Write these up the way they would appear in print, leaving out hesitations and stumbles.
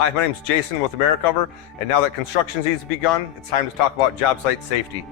Hi, my name's Jason with Americover, and now that construction season's begun, it's time to talk about job site safety.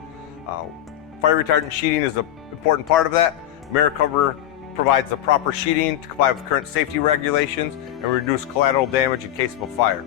Fire retardant sheeting is an important part of that. Americover provides the proper sheeting to comply with current safety regulations and reduce collateral damage in case of a fire.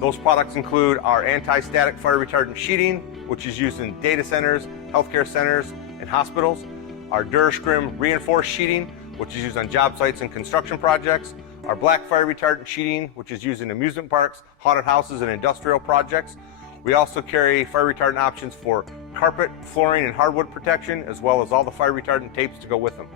Those products include our anti-static fire retardant sheeting, which is used in data centers, healthcare centers, and hospitals. Our DuraScrim reinforced sheeting, which is used on job sites and construction projects. Our black fire retardant sheeting, which is used in amusement parks, haunted houses, and industrial projects. We also carry fire retardant options for carpet, flooring, and hardwood protection, as well as all the fire retardant tapes to go with them.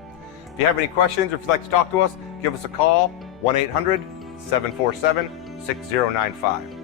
If you have any questions or if you'd like to talk to us, give us a call, 1-800-747-6095.